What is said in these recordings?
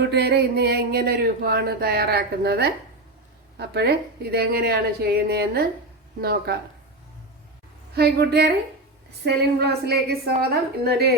കൂട്ടുകാരെ, ഇന്ന് ഞാൻ ഇങ്ങനെ ഒരു വിഭവമാണ് തയ്യാറാക്കുന്നത്. അപ്പോൾ ഇതെങ്ങനെയാണ് ചെയ്യുന്നതെന്ന് നോക്കാം. ഹായ് കൂട്ടുകാരെ, സെലിൻ ബ്ലോസിലേക്ക് സ്വാഗതം. ഇന്നൊരു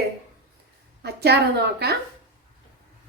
അച്ചാർ നോക്കാം.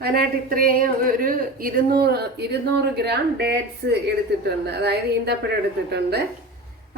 അതിനായിട്ട് ഇത്രയും ഒരു 200 ഗ്രാം ഡേറ്റ്സ് എടുത്തിട്ടുണ്ട്, അതായത് ഈന്തപ്പഴം എടുത്തിട്ടുണ്ട്.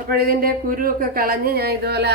അപ്പോൾ ഇതിൻ്റെ കുരുവൊക്കെ കളഞ്ഞ് ഞാൻ ഇതുപോലെ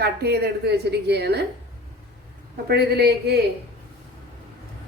കട്ട് ചെയ്തെടുത്ത് വെച്ചിരിക്കുകയാണ്. അപ്പോഴിതിലേക്ക്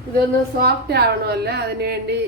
ഇതൊന്ന് സോഫ്റ്റ് ആവണമല്ലോ, അതിനുവേണ്ടി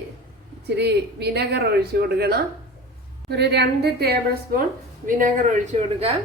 ഇച്ചിരി വിനെഗർ ഒഴിച്ചു കൊടുക്കണം. ഒരു 2 ടേബിൾ സ്പൂൺ വിനെഗർ ഒഴിച്ചു കൊടുക്കാം.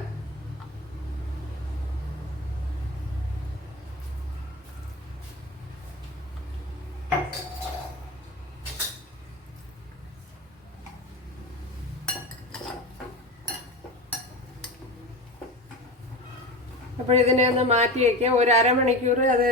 അപ്പോൾ ഇതിനെ ഒന്ന് മാറ്റി വയ്ക്കാം. ഒരു അരമണിക്കൂർ അത്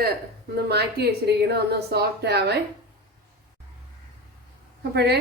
ഒന്ന് മാറ്റി വെച്ചിരിക്കണം, ഒന്ന് സോഫ്റ്റ് ആവാൻ. അപ്പോഴേ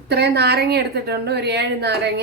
ഇത്രയും നാരങ്ങ എടുത്തിട്ടുണ്ട്, ഒരു 7 നാരങ്ങ.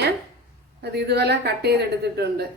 അത് ഇതുപോലെ കട്ട് ചെയ്തെടുത്തിട്ടുണ്ട്.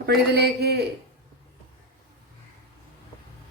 അപ്പോഴിതിലേക്ക്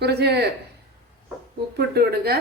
കുറച്ച് ഉപ്പിട്ട് കൊടുക്കുക.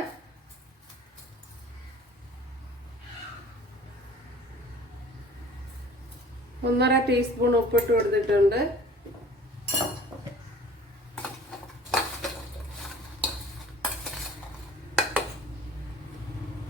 ഒന്നര ടീസ്പൂൺ ഉപ്പിട്ട് കൊടുത്തിട്ടുണ്ട്.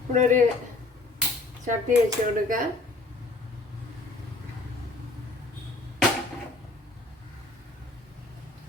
ഇവിടെ ഒരു ചട്ടി വെച്ച് കൊടുക്കാം.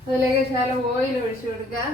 അതിലേക്ക് ശകലം ഓയിൽ ഒഴിച്ചു കൊടുക്കാം.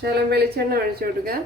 ശകലം വെളിച്ചെണ്ണ ഒഴിച്ചു കൊടുക്കാം.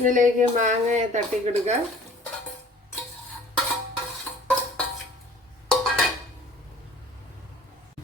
ഇതിലേക്ക് മാങ്ങയെ തട്ടിക്കൊടുക്കുക.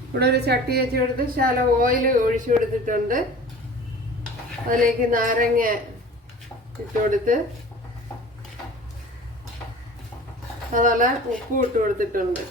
ഇവിടെ ഒരു ചട്ടി വെച്ച് കൊടുത്ത് ശകലം ഓയിൽ ഒഴിച്ചു കൊടുത്തിട്ടുണ്ട്. അതിലേക്ക് നാരങ്ങ ഇട്ട് കൊടുത്ത് അതുപോലെ ഉപ്പും ഇട്ട് കൊടുത്തിട്ടുണ്ട്.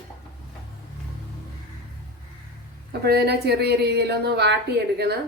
അപ്പോഴതിനെ ചെറിയ രീതിയിലൊന്ന് വാട്ടിയെടുക്കണം.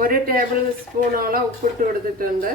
ഒരു ടേബിൾ സ്പൂണോളം ഉപ്പിട്ട് കൊടുത്തിട്ടുണ്ട്.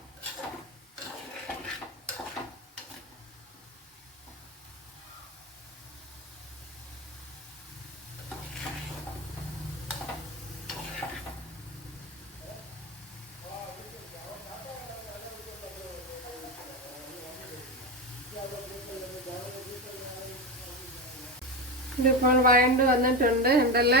ഇതിപ്പോൾ വഴണ്ട് വന്നിട്ടുണ്ട്. ഉണ്ടല്ലേ,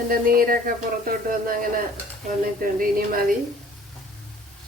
എൻ്റെ നീരൊക്കെ പുറത്തോട്ട് വന്ന് അങ്ങനെ വന്നിട്ടുണ്ട്. ഇനി മതി.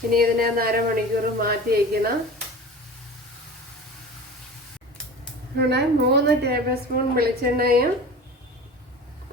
ഇനി ഇതിനെ 1/2 മണിക്കൂർ മാറ്റി വയ്ക്കണം. ഇവിടെ 3 ടേബിൾ സ്പൂൺ വെളിച്ചെണ്ണയും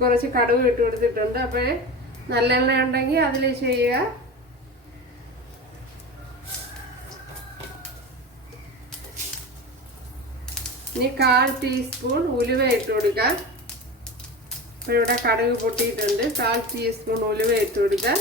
കുറച്ച് കടുക് ഇട്ട് കൊടുത്തിട്ടുണ്ട്. അപ്പോൾ നല്ലെണ്ണ ഉണ്ടെങ്കിൽ അതിൽ ചെയ്യുക. ഇനി 1/4 ടീസ്പൂൺ ഉലുവ ഇട്ട് കൊടുക്കാം. അപ്പോൾ ഇവിടെ കടുക് പൊട്ടിയിട്ടുണ്ട്. 1/4 ടീസ്പൂൺ ഉലുവ ഇട്ട് കൊടുക്കാം.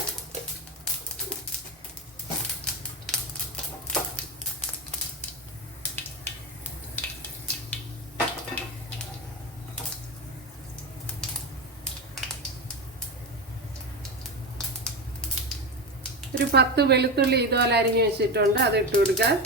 ഒരു 10 വെളുത്തുള്ളി ഇതുപോലെ അരിഞ്ഞു വെച്ചിട്ടുണ്ട്, അത് ഇട്ട് കൊടുക്കാം.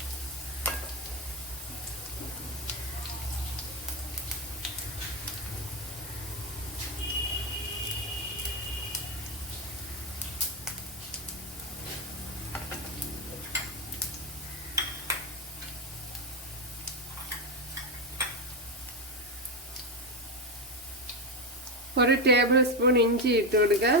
1 ടേബിൾ സ്പൂൺ ഇഞ്ചി ഇട്ട് കൊടുക്കാം.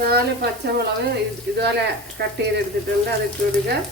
നാല് പച്ചമുളക് ഇതുപോലെ കട്ട് ചെയ്തെടുത്തിട്ടുണ്ട്, അതിട്ട് കൊടുക്കുക.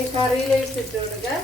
ഈ കറിയിലേക്ക് ഇട്ട് കൊടുക്കുക.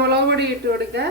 മുളക് പൊടി ഇട്ട് കൊടുക്കുക.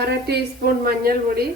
അര ടീസ്പൂൺ മഞ്ഞൾപ്പൊടി,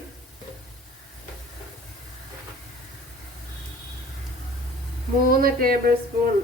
3 ടേബിൾ സ്പൂൺ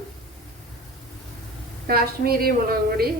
കാശ്മീരി മുളക് പൊടി,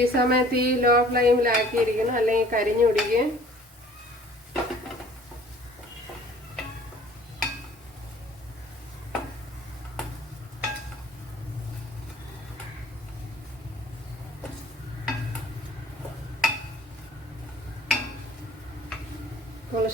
ഈ സമയത്ത് ഈ ലോ ഫ്ലെയിമിലാക്കിയിരിക്കണം, അല്ലെങ്കിൽ കരിഞ്ഞു പിടിക്കും.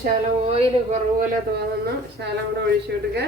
ശകലം ഓയിൽ കുറവുപോലെ തോന്നുന്നു, ശകലം കൂടെ ഒഴിച്ചു കൊടുക്കുക.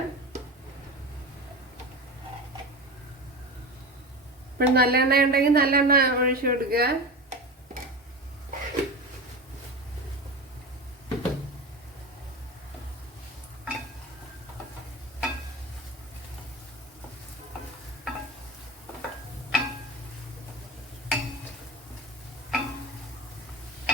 ഇപ്പം നല്ലെണ്ണ ഉണ്ടെങ്കിൽ നല്ലെണ്ണ ഒഴിച്ചു കൊടുക്കുക.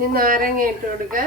ഇനി നാരങ്ങ ഇട്ട് കൊടുക്കുക.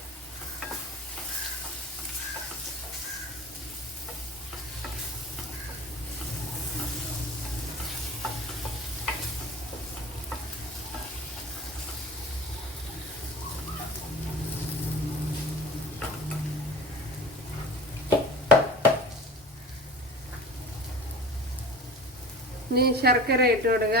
ഇനി ശർക്കര ഇട്ട് കൊടുക്കുക.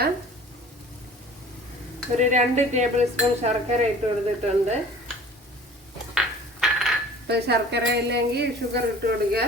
ഒരു 2 ടേബിൾ സ്പൂൺ ശർക്കര ഇട്ട് കൊടുത്തിട്ടുണ്ട്. ഇപ്പം ശർക്കര ഇല്ലെങ്കിൽ ഷുഗർ ഇട്ട് കൊടുക്കുക.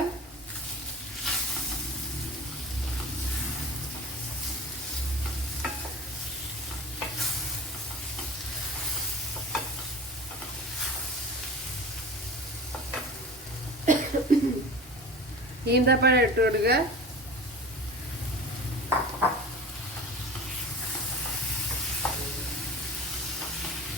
ഈന്തപ്പഴം ഇട്ട് കൊടുക്കുക.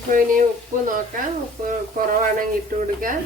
അപ്പോൾ ഇനി ഉപ്പ് നോക്കാം. ഉപ്പ് കുറവാണെങ്കിൽ ഇട്ട് കൊടുക്കാം.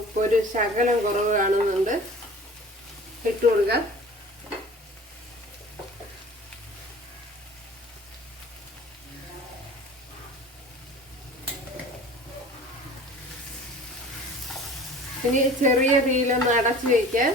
ഉപ്പൊരു ശകലം കുറവ് കാണുന്നുണ്ട്, ഇട്ട് കൊടുക്കാം. ഇനി ചെറിയ തീയിലൊന്ന് അടച്ചു വയ്ക്കാം.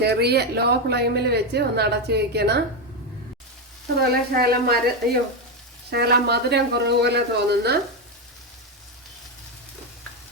ചെറിയ ലോ ഫ്ലെയിമിൽ വെച്ച് ഒന്ന് അടച്ചു വയ്ക്കണം. അതുപോലെ ശകലം മധുരം കുറവ് പോലെ തോന്നുന്ന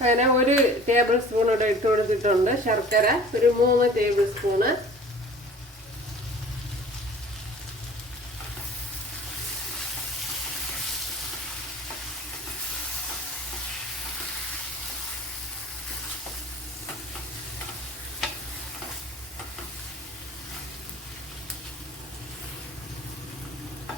അങ്ങനെ 1 ടേബിൾ സ്പൂൺ ഇവിടെ ഇട്ട് കൊടുത്തിട്ടുണ്ട്. ശർക്കര ഒരു 3 ടേബിൾ സ്പൂണ്.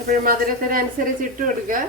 അപ്പോൾ മധുരത്തിനനുസരിച്ച് ഇട്ട് കൊടുക്കുക.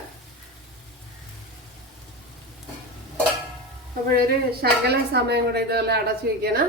അപ്പോഴൊരു ശകല സമയം കൂടെ ഇതുപോലെ അടച്ചു വയ്ക്കണം.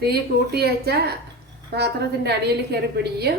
തീ കൂട്ടി വെച്ചാൽ പാത്രത്തിൻ്റെ അടിയിൽ കയറി പിടിക്കും.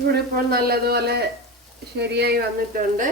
ഇവിടെ ഇപ്പോൾ നല്ലതുപോലെ ശരിയായി വന്നിട്ടുണ്ട്.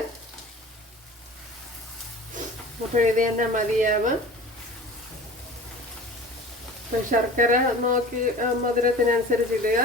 അപ്പോൾ ഇത് തന്നെ മതിയാവും. ശർക്കര നോക്കി മധുരത്തിനനുസരിച്ച് ഇടുക.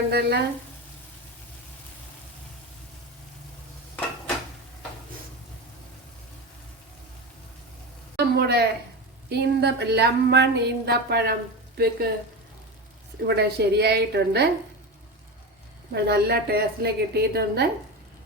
ഉണ്ടല്ല നമ്മുടെ ലെമൺ ഈന്തപ്പഴം പിക്ക് ഇവിടെ ശരിയായിട്ടുണ്ട്. നല്ല ടേസ്റ്റിൽ കിട്ടിയിട്ടുണ്ട്.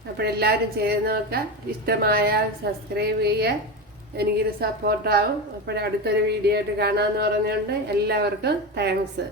അപ്പോഴെല്ലാവരും ചെയ്ത് നോക്കുക. ഇഷ്ടമായാൽ സബ്സ്ക്രൈബ് ചെയ്യുക. എനിക്കൊരു സപ്പോർട്ടാവും. അപ്പോഴടുത്തൊരു വീഡിയോ ആയിട്ട് കാണാമെന്ന് പറഞ്ഞുകൊണ്ട് എല്ലാവർക്കും താങ്ക്സ്.